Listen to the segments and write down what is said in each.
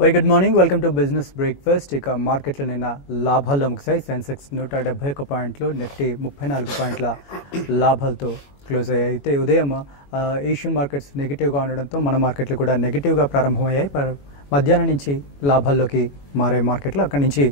Very good morning. Welcome to Business Breakfast. ఇక మార్కెట్లో నిన్న లాభాలు ముగిశాయి. సెన్సెక్స్ 171 పాయింట్లు, నిఫ్టీ 34 పాయింట్ల లాభాలతో క్లోజ్ అయ్యాయి. అయితే ఉదయం ఏషియన్ మార్కెట్స్ నెగిటివ్గా ఉండడంతో మన మార్కెట్లు కూడా నెగిటివ్గా ప్రారంభమయ్యాయి. మధ్యాహ్నం నుంచి లాభాల్లోకి మారే మార్కెట్లు అక్కడి నుంచి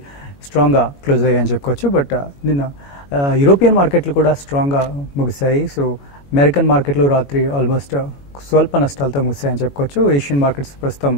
స్ట్రాంగ్గా క్లోజ్ అయ్యాయని చెప్పుకోవచ్చు. బట్ నిన్న యూరోపియన్ మార్కెట్లు కూడా స్ట్రాంగ్గా ముగిశాయి. సో అమెరికన్ మార్కెట్లు రాత్రి ఆల్మోస్ట్ స్వల్ప నష్టాలతో ముగిశాయని చెప్పుకోవచ్చు. ఏషియన్ మార్కెట్స్ ప్రస్తుతం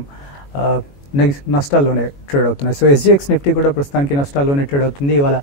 నష్టాల్లోనే ట్రేడ్ అవుతున్నాయి. సో ఎస్జిఎక్స్ నిఫ్టీ కూడా ప్రస్తుతానికి నష్టాల్లోనే ట్రేడ్ అవుతుంది. ఇవాళ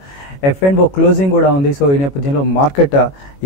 F&O క్లోజింగ్ కూడా ఉంది. సో ఈ నేపథ్యంలో మార్కెట్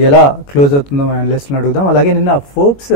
ఎలా క్లోజ్ అవుతుందో అనలిస్ట్ని అడుగుదాం. అలాగే నిన్న ఫోర్బ్స్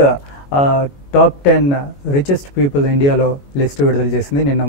టాప్ 10 రిచెస్ట్ పీపుల్ ఇండియాలో లిస్ట్ విడుదల చేసింది. నిన్న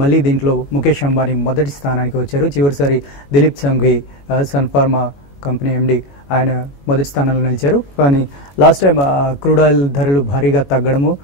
మళ్ళీ దీంట్లో ముఖేష్ అంబానీ మొదటి స్థానానికి వచ్చారు. చివరిసారి Dilip Shanghvi Sun Pharma company MD ఆయన మొదటి స్థానంలో నిలిచారు. కానీ లాస్ట్ టైం క్రూడ్ ఆయిల్ ధరలు భారీగా తగ్గడము,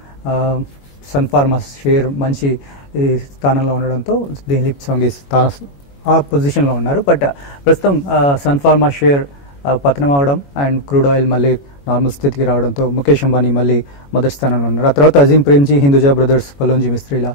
సన్ ఫార్మా షేర్ మంచి స్థానంలో ఉండడంతో దిలీప్ సంఘవి ఆ పొజిషన్లో ఉన్నారు. బట్ ప్రస్తుతం సన్ ఫార్మా షేర్ పతనం అవడం అండ్ క్రూడ్ ఆయిల్ మళ్ళీ నార్మల్ స్థితికి రావడంతో ముఖేష్ అంబానీ మళ్ళీ మొదటి స్థానంలో ఉన్నారు. ఆ తర్వాత అజీం ప్రేమ్జీ, హిందూజా బ్రదర్స్, బలోంజీ మిస్త్రీల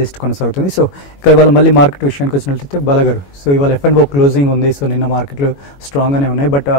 లిస్ట్ కొనసాగుతుంది. సో ఇక్కడ ఇవాళ మళ్ళీ మార్కెట్ విషయానికి వచ్చినట్లయితే బలగారు. సో ఇవాళ F&O క్లోజింగ్ ఉంది. సో నిన్న మార్కెట్లు స్ట్రాంగ్గానే ఉన్నాయి. బట్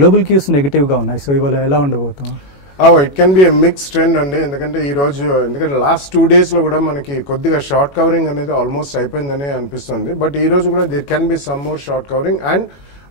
గ్లోబల్ క్యూస్ నెగిటివ్గా ఉన్నాయి. సో ఇవాళ ఎలా ఉండబోతున్నాం? It can be mix trend అండి. ఎందుకంటే లాస్ట్ 2 days లో కూడా మనకి కొద్దిగా షార్ట్ కవరింగ్ అనేది ఆల్మోస్ట్ అయిపోయిందని అనిపిస్తుంది. బట్ ఈ రోజు కూడా there can be some more short covering and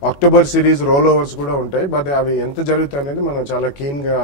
October series roll overs కూడా ఉంటాయి. బట్ అవి ఎంత జరుగుతాయి అనేది మనం చాలా కీన్ గా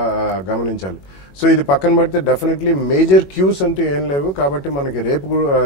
గమనించాలి. సో ఇది పక్కన పడితే డెఫినెట్లీ మేజర్ క్యూస్ అంటూ ఏం లేవు. కాబట్టి మనకి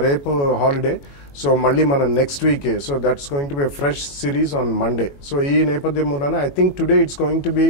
రేపు హాలిడే. సో మళ్ళీ మనం next week. So that's going to B fresh series on Monday. So ఈ నేపథ్యం మూలన I think today it's going to be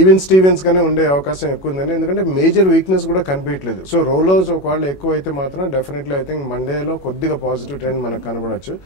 even Stevens గానే ఉండే అవకాశం ఎక్కువ ఉందని. ఎందుకంటే మేజర్ వీక్నెస్ కూడా కనిపించట్లేదు. సో రోలర్స్ ఒకవేళ ఎక్కువ అయితే మాత్రం డెఫినెట్లీ ఐ థింక్ మండేలో కొద్దిగా పాజిటివ్ ట్రెండ్ మనకు కనబడచ్చు.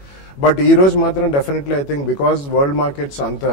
బట్ ఈ రోజు మాత్రం definitely I think because world markets అంత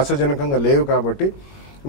ఆశాజనకంగా లేవు కాబట్టి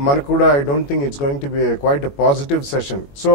మనకు కూడా I don't think it's going to B quite a positive session. So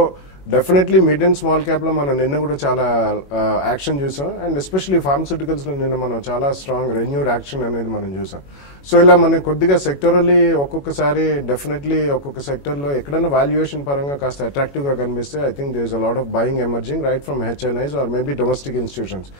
definitely mid and small cap లో మనం నిన్న కూడా చాలా యాక్షన్ చూసాం. అండ్ ఎస్పెషల్లీ ఫార్మస్యూటికల్స్ లో నిన్న మనం చాలా స్ట్రాంగ్ రెన్యూడ్ యాక్షన్ అనేది మనం చూసాం. సో ఇలా మనకి కొద్దిగా సెక్టరల్లీ ఒక్కొక్కసారి డెఫినెట్లీ ఒక్కొక్క సెక్టర్ లో ఎక్కడైనా వాల్యుయేషన్ పరంగా కాస్త అట్రాక్టివ్ గా కనిపిస్తే I think there is a lot of buying emerging right from HNIs or maybe domestic institutions.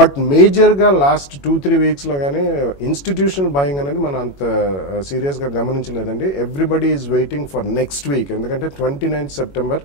But major గా లాస్ట్ 2-3 weeks లో గానీ ఇన్స్టిట్యూషనల్ బయింగ్ అనేది మనం అంత సీరియస్ గా గమనించలేదండి. Everybody is waiting for next week. ఎందుకంటే 29th September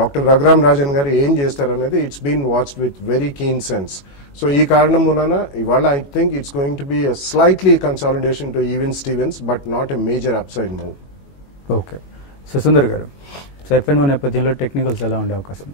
doctor Raghuram Rajan గారు ఏం చేస్తారనేది it's been watched with very keen sense. So ఈ కారణం మూలన ఇవాళ I think it's going to be slightly consolidation to even stevens but not a major upside move. Okay. So Sundar గారు, so F&O నేపథ్యంలో technicals ఎలా ఉండే అవకాశం?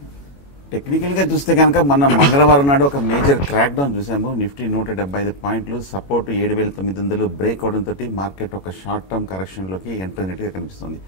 టెక్నికల్ గా చూస్తే కనుక మనం మంగళవారం నాడు ఒక మేజర్ క్రాక్ డౌన్ చూసాము. నిఫ్టీ 175 పాయింట్లు, సపోర్ట్ 7,900 బ్రేక్ అవడంతో మార్కెట్ ఒక షార్ట్ టర్మ్ కరెక్షన్ లోకి ఎంటర్ అయినట్టుగా కనిపిస్తుంది.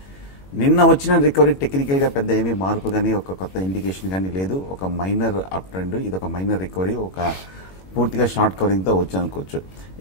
నిన్న వచ్చిన రికవరీ టెక్నికల్ గా పెద్ద ఏమీ మార్పు కానీ ఒక కొత్త ఇండికేషన్ కానీ లేదు. ఒక మైనర్ అప్ ట్రెండ్, ఇది ఒక మైనర్ రికవరీ, ఒక పూర్తిగా షార్ట్ కవరింగ్ తో వచ్చి అనుకోవచ్చు.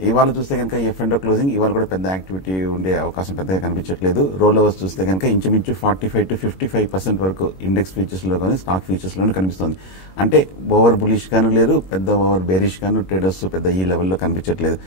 ఇవాళ చూస్తే కనుక F&O క్లోజింగ్ ఇవాళ కూడా పెద్ద యాక్టివిటీ ఉండే అవకాశం పెద్దగా కనిపించట్లేదు. రోల్ ఓవర్స్ చూస్తే కనుక ఇంచుమించు 45 to 55% వరకు ఇండెక్స్ ఫీచర్స్ లో కానీ స్టాక్ ఫీచర్స్ లోనే కనిపిస్తుంది. అంటే ఓవర్ బులిష్ గాను లేదు, పెద్ద ఓవర్ బేరిష్ గాను ట్రేడర్స్ పెద్ద ఈ లెవెల్లో కనిపించట్లేదు.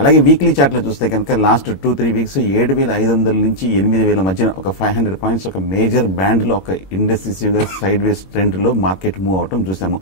అలాగే వీక్లీ చార్ట్ లో చూస్తే కనుక లాస్ట్ 2-3 weeks 7,500 నుంచి 8,000 మధ్య ఒక 500 పాయింట్స్ ఒక మేజర్ బ్యాండ్ లో ఒక ఇండెసిసివ్ గా సైడ్ వేస్ ట్రెండ్ లో మార్కెట్ మూవ్ అవటం చూసాము.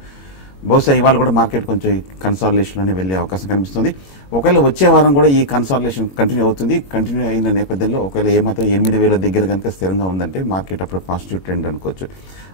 బహుశా ఇవాళ కూడా మార్కెట్ కొంచెం కన్సాలిడేషన్ లోనే వెళ్లే అవకాశం కనిపిస్తుంది. ఒకవేళ వచ్చే వారం కూడా ఈ కన్సాలిడేషన్ కంటిన్యూ అవుతుంది. కంటిన్యూ అయిన నేపథ్యంలో ఒకవేళ ఏమాత్రం 8,000 దగ్గర కనుక స్థిరంగా ఉందంటే మార్కెట్ అప్పుడు పాజిటివ్ ట్రెండ్ అనుకోవచ్చు.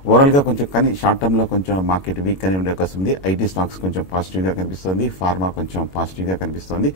ఓవరాల్ గా కొంచెం కానీ షార్ట్ టర్మ్ లో కొంచెం మార్కెట్ వీక్ అని ఉండే అవకాశం ఉంది. ఐటీ స్టాక్స్ కొంచెం పాజిటివ్ గా కనిపిస్తుంది, ఫార్మా కొంచెం పాజిటివ్ గా కనిపిస్తుంది.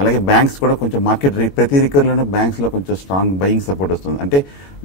అలాగే బ్యాంక్స్ కూడా కొంచెం మార్కెట్ ప్రతి రికవరీలోనే బ్యాంక్స్ లో కొంచెం స్ట్రాంగ్ బయింగ్ సపోర్ట్ వస్తుంది. అంటే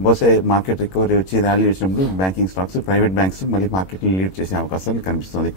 బహుశా మార్కెట్ రికవరీ వచ్చి ర్యాలీ వచ్చినప్పుడు బ్యాంకింగ్ స్టాక్స్, ప్రైవేట్ బ్యాంక్స్ మళ్ళీ మార్కెట్ లీడ్ చేసే అవకాశాలు కనిపిస్తుంది.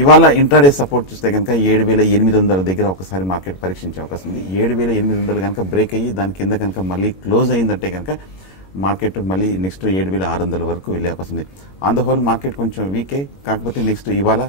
ఇవాళ ఇంట్రాడే సపోర్ట్ చూస్తే కనుక 7,800 దగ్గర ఒకసారి మార్కెట్ పరీక్షించే అవకాశం ఉంది. 7,800 కనుక బ్రేక్ అయ్యి దాని కింద కనుక మళ్ళీ క్లోజ్ అయిందంటే కనుక మార్కెట్ మళ్ళీ నెక్స్ట్ 7,600 వరకు వెళ్ళే అవకాశం ఉంది. ఆన్ ద హోల్ మార్కెట్ కొంచెం వీకే. కాకపోతే నెక్స్ట్ ఇవాళ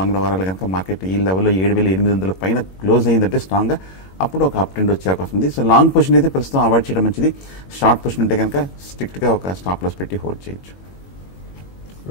మంగళవారాలు కనుక మార్కెట్ ఈ లెవెల్లో 7,800 పైన క్లోజ్ అయిందంటే స్ట్రాంగ్ గా అప్పుడు ఒక అప్ ట్రెండ్ వచ్చే అవకాశం ఉంది. సో లాంగ్ పొజిషన్ అయితే ప్రస్తుతం అవాయిడ్ చేయడం మంచిది. షార్ట్ పొజిషన్ ఉంటే కనుక స్ట్రిక్ట్ గా ఒక స్టాప్ లాస్ పెట్టి హోల్డ్ చేయొచ్చు.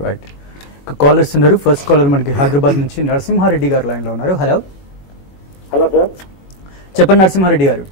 రైట్. కాలర్స్ ఉన్నారు. ఫస్ట్ కాలర్ మనకి హైదరాబాద్ నుంచి నరసింహారెడ్డి గారు లైన్ లో ఉన్నారు. హలో. హలో సార్, చెప్పండి నరసింహారెడ్డి గారు.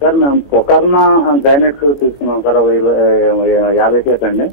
సార్ మేము పొకార్న డైనెక్స్ తీసుకున్నాం సార్, 50 షేర్లు అండి.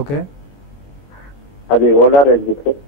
ఓకే. అది ఓల్డర్ ఎగ్జిట్ సార్.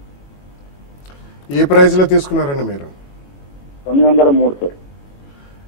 ఏ ప్రైస్ లో తీసుకున్నారండి మీరు? 903 సార్.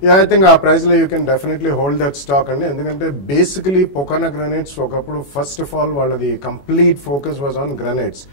యా, ఐ థింక్ ఆ ప్రైస్ లో you can definitely hold that stock అండి. ఎందుకంటే బేసికలీ పొకానా గ్రానైట్స్ ఒకప్పుడు ఫస్ట్ ఆఫ్ ఆల్ వాళ్ళది complete focus was on granites.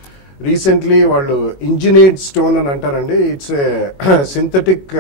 Recently వాళ్ళు ఇంజనీర్డ్ స్టోన్ అని అంటారండి. It's a synthetic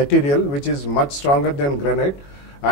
material which is much stronger then granite,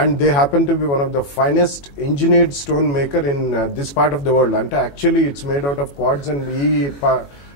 and they happen to be one of the finest engineered stone maker in this part of the world. అంటే actually it's made out of quartz, and ఈ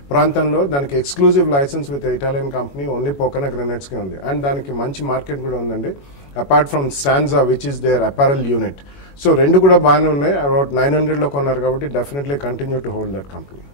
ప్రాంతంలో దానికి exclusive license with Italian company only Pokarna granites కి ఉంది, and దానికి మంచి market కూడా ఉందండి. Apart from Stanza which is there apparel unit. So రెండు కూడా బాగానే ఉన్నాయి. అబౌట్ 900 లో కొన్నారు కాబట్టి definitely continue to hold that company.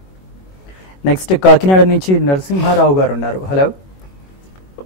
Next Kakinada నుంచి నరసింహారావు గారు ఉన్నారు. Hello,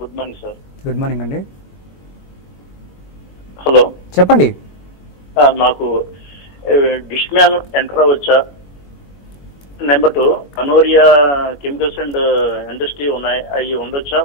good morning sir. Good morning అండి, హలో చెప్పండి. నాకు డిష్మ్యాన్ ఎంటర్ అవ్వచ్చా? Number 2 Kanoria chemicals and industry ఉన్నాయి, అవి ఉండొచ్చా,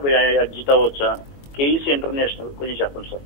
ఎగ్జిట్ అవ్వచ్చా? కేఈసీ ఇంటర్నేషనల్ కొంచెం చెప్పండి సార్.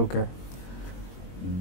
ఓకే,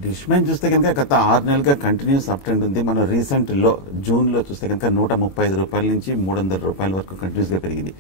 డిష్మ్యాన్ చూస్తే కనుక గత 6 నెలలుగా కంటిన్యూస్ అప్ ట్రెండ్ ఉంది. మనం రీసెంట్ లో జూన్ లో చూస్తే కనుక 135 రూపాయల నుంచి 300 రూపాయల వరకు కంటిన్యూస్ గా పెరిగింది.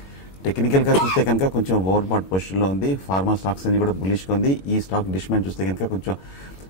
టెక్నికల్ గా చూస్తే కనుక కొంచెం ఓవర్ బాట్ పొజిషన్ లో ఉంది. ఫార్మా స్టాక్స్ అని కూడా బులిష్ గా ఉంది. ఈ స్టాక్ డిష్మ్యాన్ చూస్తే కనుక కొంచెం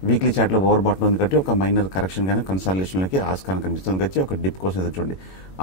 వీక్లీ చార్ట్ లో ఓవర్ బాట్ లో ఉంది కాబట్టి ఒక మైనర్ కరెక్షన్ గానీ కన్సాలిడేషన్ లోకి ఆస్కారం కనిపిస్తుంది కాబట్టి ఒక డిప్ కోసం ఎదురు చూడండి.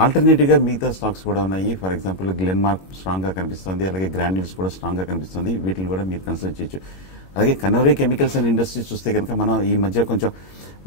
ఆల్టర్నేటివ్ గా మిగతా స్టాక్స్ కూడా ఉన్నాయి. ఫర్ ఎగ్జాంపుల్ గ్లెన్మార్క్ స్ట్రాంగ్ గా కనిపిస్తుంది, అలాగే గ్రాన్యూల్స్ కూడా స్ట్రాంగ్ గా కనిపిస్తుంది. వీటిని కూడా మీరు కన్సిడర్ చేయొచ్చు. అలాగే కనోరియా కెమికల్స్ అండ్ ఇండస్ట్రీస్ చూస్తే కనుక మనం ఈ మధ్య కొంచెం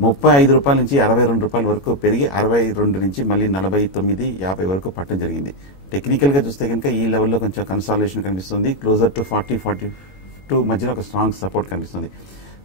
35 రూపాయల నుంచి 62 రూపాయల వరకు పెరిగి 62 నుంచి మళ్ళీ 49, 50 వరకు పట్టడం జరిగింది. టెక్నికల్ గా చూస్తే కనుక ఈ లెవెల్లో కొంచెం కన్సాలిడేషన్ కనిపిస్తుంది. క్లోజర్ టు 40, 42 మధ్యలో ఒక స్ట్రాంగ్ సపోర్ట్ కనిపిస్తుంది.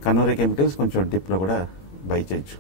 కనోరియా కెమికల్స్ కొంచెం డిప్ లో కూడా బై చేయొచ్చు.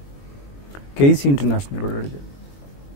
కేఈసీ ఇంటర్నేషనల్ కూడా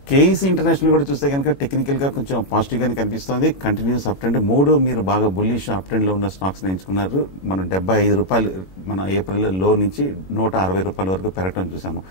కేఈసీ ఇంటర్నేషనల్ కూడా చూస్తే కనుక టెక్నికల్ గా కొంచెం పాజిటివ్ గానే కనిపిస్తుంది. Continuous up trend. 3 మీరు బాగా బుల్లిష్ అప్ ట్రెండ్ లో ఉన్న స్టాక్స్ ఎంచుకున్నారు. మనం 75 రూపాయలు మన ఏప్రిల్ లో నుంచి 160 రూపాయల వరకు పెరగడం చూసాము.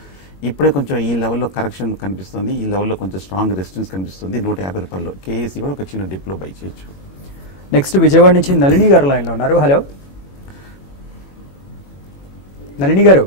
ఇప్పుడే కొంచెం ఈ లెవెల్లో కరెక్షన్ కనిపిస్తుంది. ఈ లెవెల్లో కొంచెం స్ట్రాంగ్ రెసిస్టెన్స్ కనిపిస్తుంది. 150 రూపాయలు కేఈసీ కూడా ఒక చిన్న డిప్ లో బై చేయొచ్చు. నెక్స్ట్ విజయవాడ నుంచి నళిని గారు లైన్ లో ఉన్నారు. హలో నళిని గారు.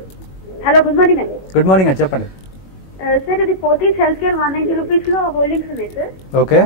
హలో, గుడ్ మార్నింగ్ అండి. గుడ్ మార్నింగ్ అండి, చెప్పండి. సార్ అది పోతీస్ హెల్త్ కేర్ 190 రూపీస్ లో హోల్డింగ్స్ ఉన్నాయి సార్. ఓకే,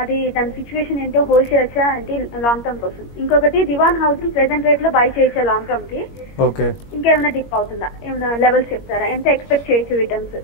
అది దాని సిచ్యువేషన్ ఏంటో హోల్డ్ చేయొచ్చా అంటే లాంగ్ టర్మ్ కోసం. ఇంకొకటి దివాన్ హౌస్ ప్రెసెంట్ రేట్ లో బై చేయొచ్చా లాంగ్ టర్మ్ కి? ఓకే, ఇంకేమైనా డిప్ అవుతుందా? ఏమైనా లెవెల్స్ చెప్తారా? ఎంత ఎక్స్పెక్ట్ చేయొచ్చు రిటర్న్స్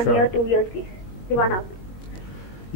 1 year 2 years కి Dewan house?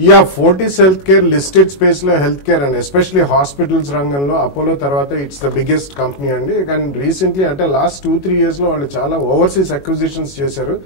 Yeah, Fortis health care listed space లో హెల్త్ కేర్ అండి, ఎస్పెషల్లీ హాస్పిటల్స్ రంగంలో అపోలో తర్వాత ఇట్స్ ద బిగ్గెస్ట్ కంపెనీ అండి. కానీ రీసెంట్లీ అంటే లాస్ట్ 2-3 years లో వాళ్ళు చాలా ఓవర్సీస్ అక్విజిషన్స్ చేశారు,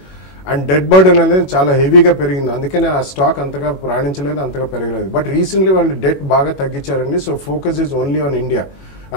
అండ్ డెడ్ బర్డెన్ అనేది చాలా హెవీగా పెరిగింది. అందుకనే ఆ స్టాక్ అంతగా రాణించలేదు, అంతగా పెరగలేదు. బట్ రీసెంట్లీ వాళ్ళు డెట్ బాగా తగ్గించారండి. So focus is only on India.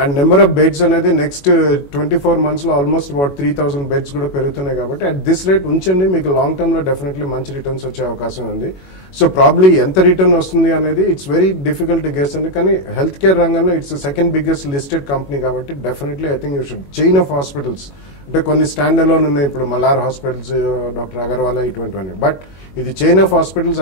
And number of beds అనేది నెక్స్ట్ 24 months లో ఆల్మోస్ట్ అబౌట్ 3000 బెడ్స్ కూడా పెరుగుతున్నాయి. కాబట్టి అట్ దిస్ రేట్ ఉంచండి, మీకు లాంగ్ టర్మ్ లో డెఫినెట్లీ మంచి రిటర్న్స్ వచ్చే అవకాశం ఉంది. సో ప్రాబ్లీ ఎంత రిటర్న్ వస్తుంది అనేది ఇట్స్ వెరీ డిఫికల్ట్ గెస్ అండి. కానీ హెల్త్ కేర్ రంగంలో it's second biggest listed company కాబట్టి definitely I think you should chain of hospitals అంటే కొన్ని స్టాండ్ అలోన్ ఉన్నాయి, ఇప్పుడు మలార్ హాస్పిటల్స్, డాక్టర్ అగర్వాలా, ఇటువంటివన్నీ. బట్ ఇది chain of hospitals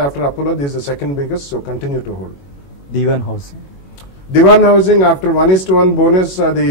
after Apollo, this the second biggest. So continue to hold. Dewan house Dewan housing after 1:1 bonus అది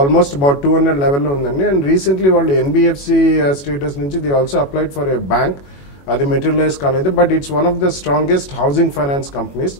almost about 200 level లో ఉందండి. And recently వాళ్ళు ఎన్బిఎఫ్సి స్టేటస్ నుంచి they also applied for a bank, అది materialize కాలేదు. But it's one of the strongest housing finance companies.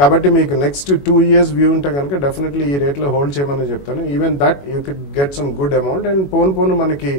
కాబట్టి మీకు next 2 years view ఉంటే కనుక డెఫినెట్లీ ఈ రేట్ లో హోల్డ్ చేయమని చెప్తాను. Even that you can get some good amount. And పోను మనకి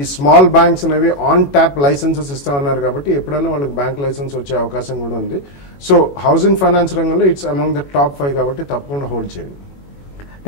ఈ స్మాల్ బ్యాంక్స్ అనేవి ఆన్ ట్యాప్ లైసెన్సెస్ ఇస్తా ఉన్నారు కాబట్టి ఎప్పుడైనా వాళ్ళకి బ్యాంక్ లైసెన్స్ వచ్చే అవకాశం కూడా ఉంది. సో హౌసింగ్ ఫైనాన్స్ రంగంలో ఇట్స్ అమాంగ్ ద టాప్ 5 కాబట్టి తప్పకుండా హోల్డ్ చేయండి.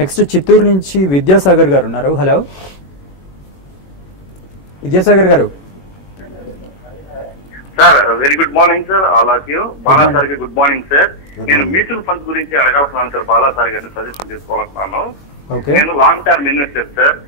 నెక్స్ట్ చిత్తూరు నుంచి విద్యాసాగర్ గారు ఉన్నారు. హలో విద్యాసాగర్ గారు. Sir very good morning sir, all of you. Bala sir కి గుడ్ మార్నింగ్ సార్. నేను మ్యూచువల్ ఫండ్స్ గురించి అడగాల్సిన సార్, బాలా సార్ గారిని సజెషన్ తీసుకోవాలనుకున్నాను. నేను లాంగ్ టర్మ్ ఇన్వెస్టర్ సార్.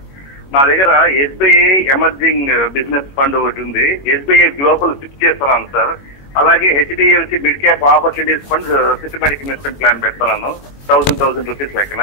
నా దగ్గర ఎస్బీఐ ఎమర్జింగ్ బిజినెస్ ఫండ్ ఒకటి ఉంది, ఎస్బీఐ గ్లోబల్ ఫిక్స్ చేస్తున్నాను సార్. అలాగే HDFC mid cap opportunities fund systematic investment plan పెడతాను 1000 రూపీస్ లెక్కన.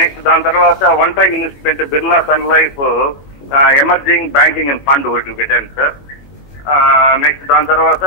నెక్స్ట్ దాని తర్వాత one time investment Birla Sun Life emerging banking and fund ఒకటి పెట్టాను సార్. నెక్స్ట్ దాని తర్వాత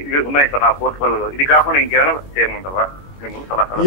ఇవి ఉన్నాయి సార్ నా పోర్ట్ఫోలియో. ఇది కాకుండా ఇంకేమైనా చేయమంటారా?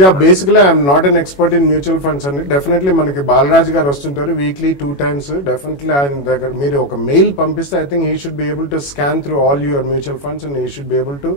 Yeah basically I'm not an expert in mutual funds అండి. డెఫినెట్లీ మనకి బాలరాజ్ గారు వస్తుంటారు వీక్లీ 2 times. డెఫినెట్లీ ఆయన దగ్గర మీరు ఒక మెయిల్ పంపిస్తే I think he should be able to scan through all your mutual funds and he should be able to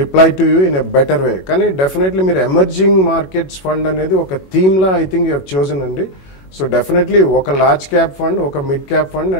reply to you in a better way. కానీ definitely మీరు emerging markets fund అనేది ఒక theme law I think you have chosen అండి. So definitely ఒక large cap fund, ఒక mid cap fund,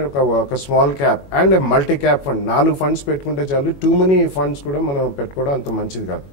ఒక small cap and multi cap fund 4 funds పెట్టుకుంటే చాలు. టూ మెనీ ఫండ్స్ కూడా మనం పెట్టుకోవడం అంత మంచిది కాదు.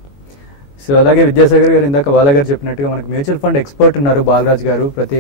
సో అలాగే విద్యాసాగర్ గారు ఇందాక బాలగారు చెప్పినట్టుగా మనకు మ్యూచువల్ ఫండ్ ఎక్స్పర్ట్ ఉన్నారు బాలరాజ్ గారు, ప్రతి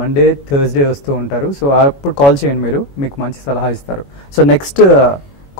మండే థర్స్డే వస్తూ ఉంటారు. సో అప్పుడు కాల్ చేయండి, మీరు మీకు మంచి సలహా ఇస్తారు. సో నెక్స్ట్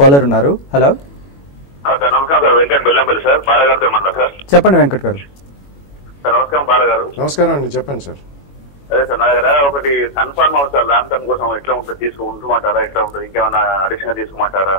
కాలర్ ఉన్నారు. హలో చెప్పండి వెంకట్ గారు. నమస్కారం బాలగారు. నమస్కారం అండి, చెప్పండి సార్. అదే సార్, నా దగ్గర ఒకటి కన్ఫర్మ్ అవుతారు లాంగ్ టర్మ్ కోసం ఎట్లా ఉంటుంది తీసుకుంటారా, ఎట్లా ఉంటుంది, ఇంకేమైనా అడిషనల్ తీసుకుంటారా?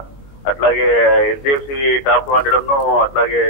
అట్లాగే HDFC టాప్ 100 అట్లాగే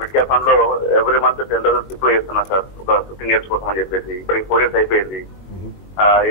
మిడ్ క్యాప్ ఫండ్ లో ఎవ్రీ మంత్ 10,000 ఇప్పుడు చేస్తున్నా సార్, ఒక 15 years కోసం అని చెప్పేసి. ఇప్పటికి 4 years అయిపోయింది.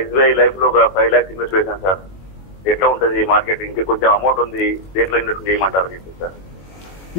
SBI లైఫ్ లో ఒక 5 lakhs ఇన్వెస్ట్ చేశాను సార్. ఎట్లా ఉంటుంది మార్కెట్? ఇంకా కొంచెం అమౌంట్ ఉంది, దేంట్లో ఇన్వెస్ట్ చేయమంటారు sir?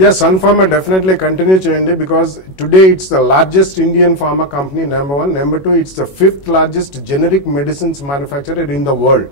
Yes, Sun Pharma definitely continue cheyandi because today it's the largest Indian pharma company, number 1. Number 2, it's the 5th largest generic medicines manufacturer in the world.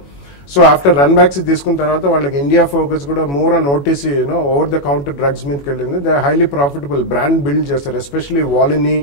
So after runbacks తీసుకున్న తర్వాత వాళ్ళకి India focus కూడా more on OTC, over the counter drugs మీదకి వెళ్ళింది. They highly profitable brand build చేస్తారు, especially వాలిని,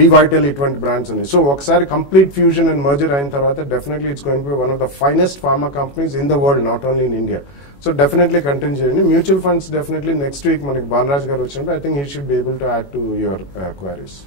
రీవైటల్ ఇటువంటి brands ఉన్నాయి. So ఒకసారి కంప్లీట్ ఫ్యూజన్ అండ్ మర్జర్ అయిన తర్వాత definitely it's going to be one of the finest pharma companies in the world, not only in India. So definitely continue చేయండి. Mutual funds definitely next week మనకి బాలరాజ్ గారు వచ్చినప్పుడు I think he should be able to add to your queries.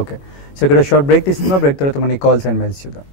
Okay, so ఇక్కడ short break తీసుకుందాం. Break తర్వాత మనకి calls and mails చూద్దాం.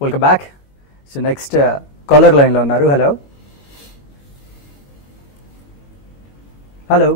Welcome back. So next caller line లో ఉన్నారు. హలో హలో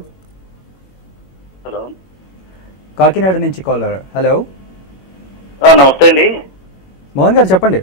హలో, కాకినాడ నుంచి కాలర్. హలో నమస్తే అండి. మోహన్ గారు చెప్పండి.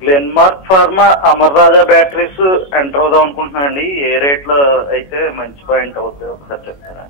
గ్లెన్మార్క్ ఫార్మా, అమర్ రాజా బ్యాటరీస్ ఎంటర్ అవుదాం అనుకుంటున్నానండి. ఏ రేట్ లో అయితే మంచి పాయింట్ అవుతుంది ఒకసారి చెప్తారా?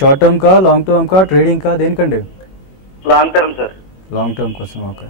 షార్ట్ టర్మ్ కా, లాంగ్ టర్మ్ కా, ట్రేడింగ్ కా, దేనికండి? Long term sir. Long term కోసం. ఓకే,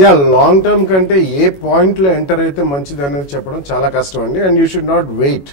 యా లాంగ్ టర్మ్ కంటే ఏ పాయింట్ లో ఎంటర్ అయితే మంచిది అనేది చెప్పడం చాలా కష్టం అండి. And you should not wait.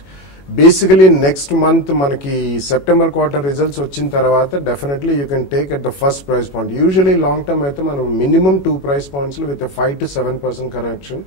Basically next month మనకి సెప్టెంబర్ క్వార్టర్ రిజల్ట్స్ వచ్చిన తర్వాత definitely you can take at the first price point. Usually long term అయితే మనం మినిమం 2 price points లో with 5 to 7% correction,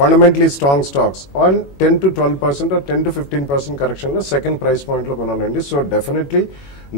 fundamentally strong stocks on 10 to 12% or 10 to 15% correction లో second price point లో కొనాలండి. So definitely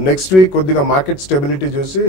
next week కొద్దిగా market stability చూసి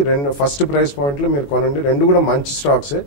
first price point లో మీరు కొనండి. రెండు కూడా మంచి స్టాక్సే.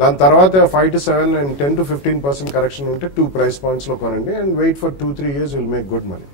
దాని తర్వాత 5 to 7 and 10 to 15% కరెక్షన్ ఉంటే 2 price points లో కొనండి and wait for 2-3 years will make good money.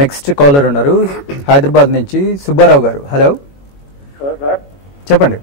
Next caller ఉన్నారు హైదరాబాద్ నుంచి సుబ్బారావు గారు. హలో చెప్పండి.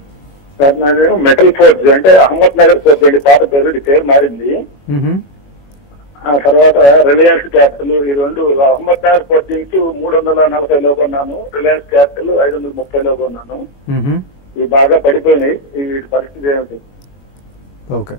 సార్ నాది మెటల్ ఫోర్జ్ అంటే అహ్మద్ నగర్ ఫోర్జ్ అండి, పాత పేరు పేరు మారింది. ఆ తర్వాత రిలయన్స్ క్యాపిటల్, ఈ రెండు అహ్మద్ నగర్ ఫోర్జ్ నుంచి 340లో కొన్నాను, రిలయన్స్ క్యాపిటల్ 530లో కొన్నాను. ఇవి బాగా పడిపోయినాయి. ఈ పరిస్థితి ఏమిటి? ఓకే,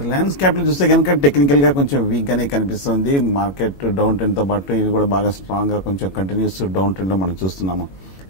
రిలయన్స్ క్యాపిటల్ చూస్తే కనుక టెక్నికల్ గా కొంచెం వీక్ గానే కనిపిస్తుంది. మార్కెట్ డౌన్ ట్రెండ్ తో పాటు ఇవి కూడా బాగా స్ట్రాంగ్ గా కొంచెం కంటిన్యూస్ డౌన్ ట్రెండ్ లో మనం చూస్తున్నాము.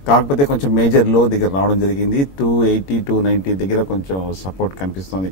కాకపోతే కొంచెం మేజర్ లో దగ్గర రావడం జరిగింది. 280-290 దగ్గర కొంచెం సపోర్ట్ కనిపిస్తుంది.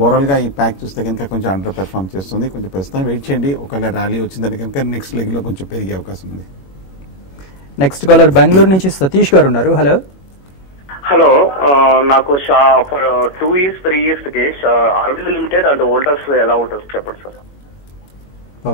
ఓవరాల్ గా ఈ ప్యాక్ చూస్తే కనుక కొంచెం అండర్ పెర్ఫార్మ్ చేస్తుంది. కొంచెం ప్రస్తుతం వెయిట్ చేయండి. ఒకవేళ ర్యాలీ వచ్చిందని కనుక నెక్స్ట్ లెగ్ లో కొంచెం పెరిగే అవకాశం ఉంది. నెక్స్ట్ కాలర్ బెంగళూరు నుంచి సతీష్ గారు ఉన్నారు. హలో హలో, నాకు 2 years 3 years కి అరవింద్ లిమిటెడ్ అండ్ ఓల్టర్స్ ఎలా ఉంటుంది చెప్పండి sir.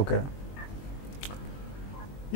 Okay,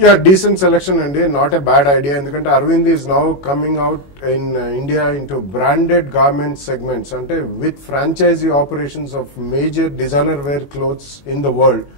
ya decent selection అండి, నాట్ ఎ బ్యాడ్ ఐడియా. ఎందుకంటే Arvind is now coming out in India into branded garment segments, అంటే with franchisee operations of major designer wear clothes in the world.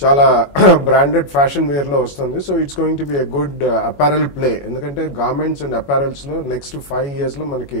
చాలా branded fashion wear లో వస్తుంది. So it's going to be a good apparel play. ఎందుకంటే garments and apparels లో next 5 years లో మనకి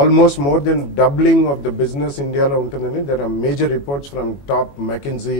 almost more than doubling of the business ఇండియాలో ఉంటుందని there are major reports from top McKinsey,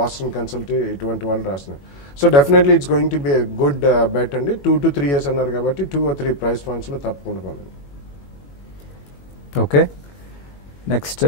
Boston consulting, ఇటువంటి వాళ్ళు రాస్తున్నారు. So definitely it's going to be a good bet అండి. 2 to 3 years అన్నారు కాబట్టి 2 or 3 price points లో తప్పకుండా కొనండి. ఓకే, నెక్స్ట్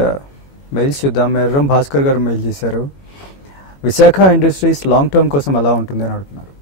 మెయిల్స్ చూద్దాం. ఎర్రం భాస్కర్ గారు మెయిల్ చేశారు. విశాఖ ఇండస్ట్రీస్ లాంగ్ టర్మ్ కోసం ఎలా ఉంటుంది అని అడుగుతున్నారు.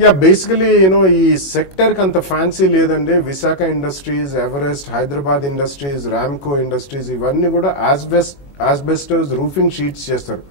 యా బేసికలీ ఈ సెక్టర్ కి అంత ఫ్యాన్సీ లేదండి. Visakha industries, Everest, Hyderabad industries, Ramco industries ఇవన్నీ కూడా asbestos రూఫింగ్ షీట్స్ చేస్తారు.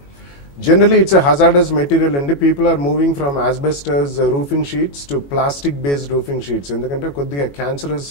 జనరలీ ఇట్స్ హజార్డస్ మెటీరియల్ అండి. People are moving from asbestos roofing sheets to plastic based roofing sheets, ఎందుకంటే కొద్దిగా క్యాన్సరస్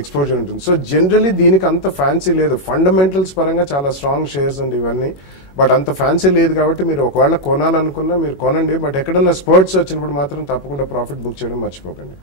ఎక్స్పోజర్ ఉంటుంది. సో జనరలీ దీనికి అంత ఫ్యాన్సీ లేదు. ఫండమెంటల్స్ పరంగా చాలా స్ట్రాంగ్ షేర్స్ అండి ఇవన్నీ, బట్ అంత ఫ్యాన్సీ లేదు కాబట్టి మీరు ఒకవేళ కొనాలనుకున్నా మీరు కొనండి. బట్ ఎక్కడన్నా స్పర్ట్స్ వచ్చినప్పుడు మాత్రం తప్పకుండా ప్రాఫిట్ బుక్ చేయడం మర్చిపోకండి.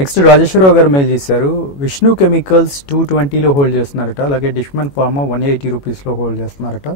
నెక్స్ట్ రాజేశ్వరరావు గారు మెయిల్ చేశారు. విష్ణు కెమికల్స్ 220లో హోల్డ్ చేస్తున్నారట, అలాగే డిష్మన్ ఫార్మా 180 రూపీస్లో హోల్డ్ చేస్తున్నారట.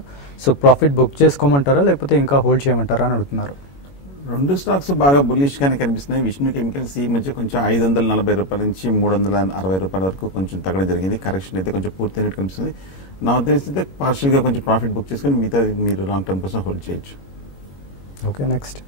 సో ప్రాఫిట్ బుక్ చేసుకోమంటారా లేకపోతే ఇంకా హోల్డ్ చేయమంటారా అని అడుగుతున్నారు. రెండు స్టాక్స్ బాగా బులిష్ గానే కనిపిస్తున్నాయి. విష్ణు కెమికల్స్ ఈ మధ్య కొంచెం 540 రూపాయల నుంచి 360 రూపాయల వరకు కొంచెం తగ్గడం జరిగింది. కరెక్షన్ అయితే కొంచెం పూర్తి రేట్ కనిపిస్తుంది. నా ఉద్దేశం పార్షల్ గా కొంచెం ప్రాఫిట్ బుక్ చేసుకుని మిగతా మీరు లాంగ్ టర్మ్ కోసం హోల్డ్ చేయొచ్చు. ఓకే, నెక్స్ట్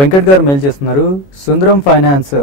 వెంకట్ గారు మెయిల్ చేస్తున్నారు. సుందరం ఫైనాన్స్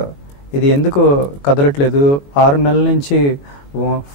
ఇది ఎందుకు కదలట్లేదు? 6 నెలల నుంచి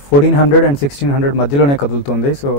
1400 and 1600 మధ్యలోనే కదులుతుంది. సో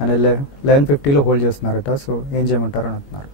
ఆయన 1150లో హోల్డ్ చేస్తున్నారట. సో ఏం చేయమంటారు అని అంటున్నారు.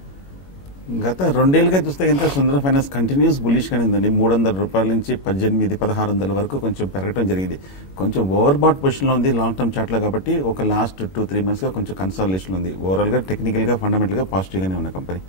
గత 2 ఏళ్ళుగా చూస్తే కనుక సుందరం ఫైనాన్స్ కంటిన్యూస్ బులిష్ గానే ఉందండి. 300 రూపాయల నుంచి 1800-1600 వరకు కొంచెం పెరగడం జరిగింది. కొంచెం ఓవర్ బాట్ పొజిషన్ లో ఉంది లాంగ్ టర్మ్ చార్ట్ లో, కాబట్టి ఒక లాస్ట్ 2-3 మంత్స్ గా కొంచెం కన్సాలిడేషన్ ఉంది. ఓవరాల్ గా టెక్నికల్ గా ఫండమెంటల్ గా పాజిటివ్ గానే ఉన్న కంపెనీ.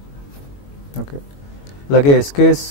ఓకే, అలాగే SKS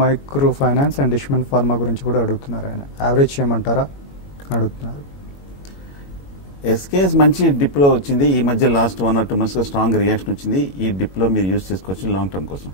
micro finance and Dishman pharma గురించి కూడా అడుగుతున్నారు. ఆయన యావరేజ్ చేయమంటారా అడుగుతున్నారు. ఎస్కేఎస్ మంచి డిప్ లో వచ్చింది. ఈ మధ్య లాస్ట్ 1 or 2 months గా స్ట్రాంగ్ రియాక్షన్ వచ్చింది. ఈ డిప్ లో మీరు యూజ్ చేసుకోవచ్చు లాంగ్ టర్మ్ కోసం.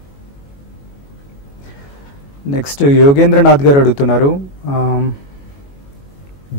నెక్స్ట్ యోగేంద్రనాథ్ గారు అడుగుతున్నారు.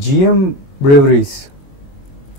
జిఎం బ్రేవరీస్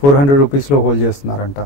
400 రూపీస్లో హోల్డ్ చేస్తున్నారంట.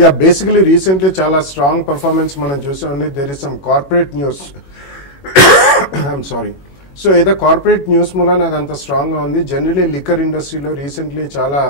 యా బేసికలీ రీసెంట్లీ చాలా స్ట్రాంగ్ పర్ఫార్మెన్స్ మనం చూసామండి. There is some corporate news, I'm sorry. So ఏదో కార్పొరేట్ న్యూస్ మూలాన అది అంత స్ట్రాంగ్ గా ఉంది. జనరలీ లిక్కర్ ఇండస్ట్రీలో రీసెంట్లీ చాలా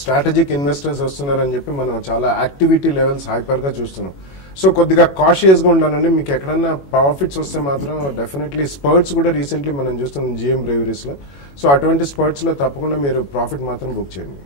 స్ట్రాటజిక్ ఇన్వెస్టర్స్ వస్తున్నారని చెప్పి మనం చాలా యాక్టివిటీ లెవెల్స్ హైపర్ గా చూస్తున్నాం. సో కొద్దిగా కాషియస్ గా ఉండాలండి. మీకు ఎక్కడన్నా ప్రాఫిట్స్ వస్తే మాత్రం డెఫినెట్లీ స్పర్ట్స్ కూడా రీసెంట్లీ మనం చూస్తున్నాం జిఎం బ్రేవరీస్ లో. సో అటువంటి స్పర్ట్స్ లో తప్పకుండా మీరు ప్రాఫిట్ మాత్రం బుక్ చేయండి.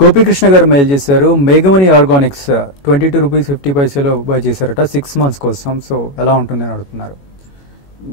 గోపీకృష్ణ గారు మెయిల్ చేశారు. మేఘమణి ఆర్గానిక్స్ 22 రూపీస్ 50 పైసలో బై చేశారట 6 months కోసం. సో ఎలా ఉంటుందని అడుగుతున్నారు.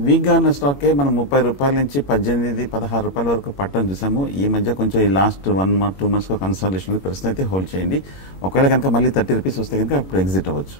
వీక్ గా ఉన్న స్టాక్ మనం 30 రూపాయల నుంచి 18-16 రూపాయల వరకు పట్టడం చూసాము. ఈ మధ్య కొంచెం ఈ లాస్ట్ 1 or 2 months కన్సాలిడేషన్ ప్రస్తుతం అయితే హోల్డ్ చేయండి. ఒకవేళ కనుక మళ్ళీ 30 రూపీస్ వస్తే కనుక అప్పుడు ఎగ్జిట్ అవ్వచ్చు.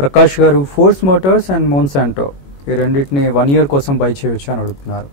ప్రకాష్ గారు ఫోర్స్ మోటార్స్ అండ్ మోన్సాంటో ఈ రెండింటిని 1 year కోసం బై చేయొచ్చు అని అడుగుతున్నారు.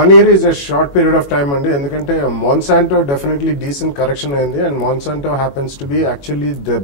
1 year is a short period of time అండి. ఎందుకంటే Monsanto definitely decent correction అయింది. And Monsanto happens to be actually the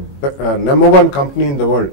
number 1 company in the world.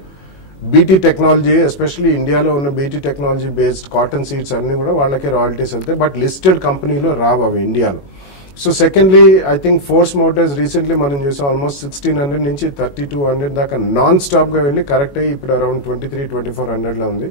BT technology, especially ఇండియాలో ఉన్న BT technology based cotton seeds అన్ని కూడా వాళ్ళకి royalties వెళ్తాయి. But listed కంపెనీలో రావు అవి ఇండియాలో. So secondly I think force Motors recently మనం చూసాం ఆల్మోస్ట్ 1600 నుంచి 3200 దాకా నాన్ స్టాప్ గా వెళ్ళి కరెక్ట్ అయ్యి ఇప్పుడు అరౌండ్ 23-2400 లో ఉంది.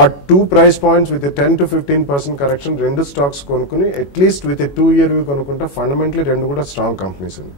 But 2 price points with a 10-15% correction, 2 stocks కొనుక్కుని అట్లీస్ట్ విత్ 2 year కొనుక్కుంటే ఫండమెంటలీ 2 కూడా స్ట్రాంగ్ కంపెనీస్ ఉంది.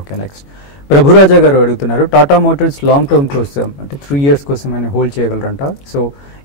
ఓకే, నెక్స్ట్ ప్రభురాజా గారు అడుగుతున్నారు. టాటా మోటార్స్ లాంగ్ టర్మ్ కోసం అంటే 3 years కోసం ఆయన హోల్డ్ చేయగలరంట. సో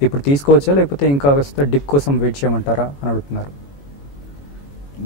ఇప్పుడు తీసుకోవచ్చా లేకపోతే ఇంకా డిప్ కోసం వెయిట్ చేయమంటారా అని అడుగుతున్నారు.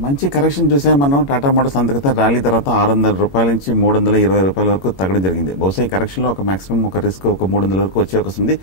మంచి కరెక్షన్ చూసే మనం టాటా మోటార్స్ అంతర్గత ర్యాలీ తర్వాత 600 రూపాయల నుంచి 320 రూపాయల వరకు తగ్గడం జరిగింది. బహుశా ఈ కరెక్షన్ లో ఒక మాక్సిమం ఒక రిస్క్ ఒక 300 వరకు వచ్చే అవకాశం ఉంది.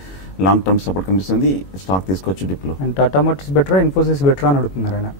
లాంగ్ టర్మ్ సపోర్ట్ కనిపిస్తుంది. స్టాక్ తీసుకోవచ్చు డిప్ లో. టాటా మోటార్స్ బెటరా ఇన్ఫోసిస్ బెటరా అని అడుగుతున్నారు ఆయన.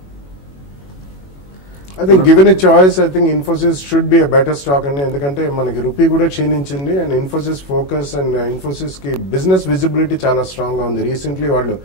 I think given a choice, I think Infosys should be a better stock అండి. ఎందుకంటే మనకి రూపీ కూడా క్షీణించింది and Infosys focus and Infosys కి బిజినెస్ విజిబిలిటీ చాలా స్ట్రాంగ్ గా ఉంది. రీసెంట్లీ వాళ్ళు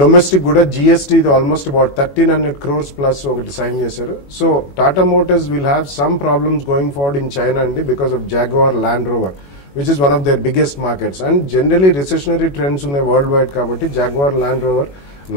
డొమెస్టిక్ కూడా GST almost about 1300 crores plus ఒకటి సైన్ చేశారు. So Tata motors will have some problems going forward in China అండి because of Jaguar Land Rover which is one of their biggest markets. And generally recessionary trends ఉన్నాయి world wide కాబట్టి Jaguar Land Rover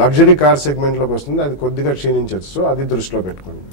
luxury car segment లోకి వస్తుంది. అది కొద్దిగా క్షీణించచ్చు. So అది దృష్టిలో పెట్టుకోండి.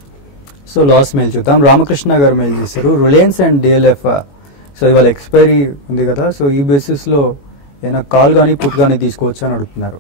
సో లాస్ మెయిల్ చూద్దాం. రామకృష్ణ గారు మెయిల్ చేశారు. రిలయన్స్ అండ్ డిఎల్ఎఫ్ సో ఇవాళ ఎక్స్పైరీ ఉంది కదా, సో ఈ బేసిస్ లో ఏమైనా కాల్ కానీ పుట్ కానీ తీసుకోవచ్చు అని అడుగుతున్నారు.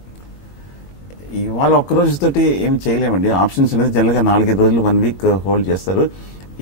ఇవాళ ఒక్క రోజు తోటి ఏం చేయలేమండి. ఆప్షన్స్ అనేది జనరల్ గా 4-5 రోజులు 1 week హోల్డ్ చేస్తారు.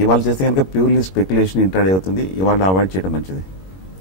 ఇవాళ చేస్తే కనుక ప్యూర్లీ స్పెక్యులేషన్ ఇంట్రాడే అవుతుంది. ఇవాళ అవాయిడ్ చేయడం మంచిది.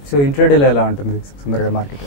సో ఇంట్రాడేలో ఎలా ఉంటుంది సుందరగా మార్కెట్?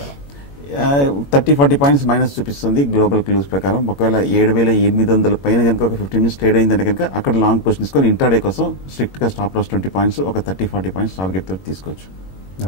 30-40 పాయింట్స్ మైనస్ చూపిస్తుంది గ్లోబల్ క్లూస్ ప్రకారం. ఒకవేళ 7,800 పైన కనుక ఒక 15 మినిట్స్ ట్రేడ్ అయిందని కనుక అక్కడ లాంగ్ పొజిషన్ తీసుకొని ఇంటర్డే కోసం స్ట్రిక్ట్ గా స్టాప్ లాస్ 20 పాయింట్స్ ఒక 30-40 పాయింట్స్ టార్గెట్ తో తీసుకోవచ్చు.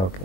ఓకే,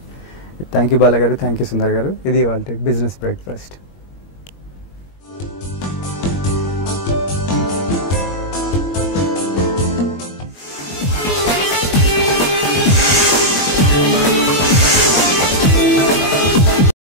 థ్యాంక్ యూ బాల గారు, థ్యాంక్ యూ సుందర్ గారు. ఇది వాళ్ళ బిజినెస్ బ్రేక్ఫాస్ట్.